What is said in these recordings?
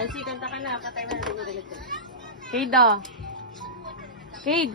Hansi, kanta ka na. Patay na natin yung ganito. Cade daw. Cade.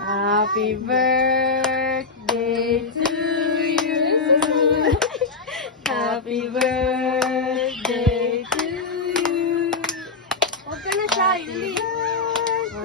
Happy birthday to you. Happy birthday to you. Huwag ka na siya, Yuli.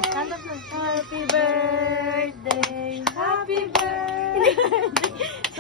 Stand up na. Happy birthday. Happy birthday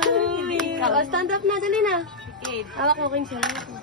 to you. Stand up na, dali na. Cade. Hawak mo, Kinsa. Hawak mo.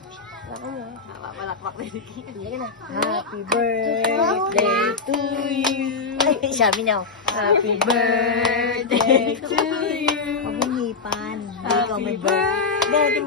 Malakpak na yung Cade. Hindi na. Happy birthday to you. Ay, sabi niya. Happy birthday to you. Pagunipan. Happy birthday,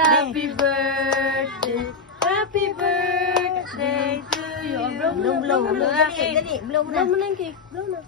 happy birthday, happy birthday to you. Blow, blow, blow. Dali, dali. Blow mo na. Blow mo na yung cake. Blow na.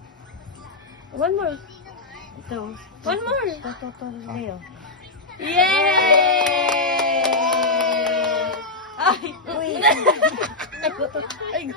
One more. Ito. One more. Ito. Dali, oh. Yay! Ay! Uy. Ay,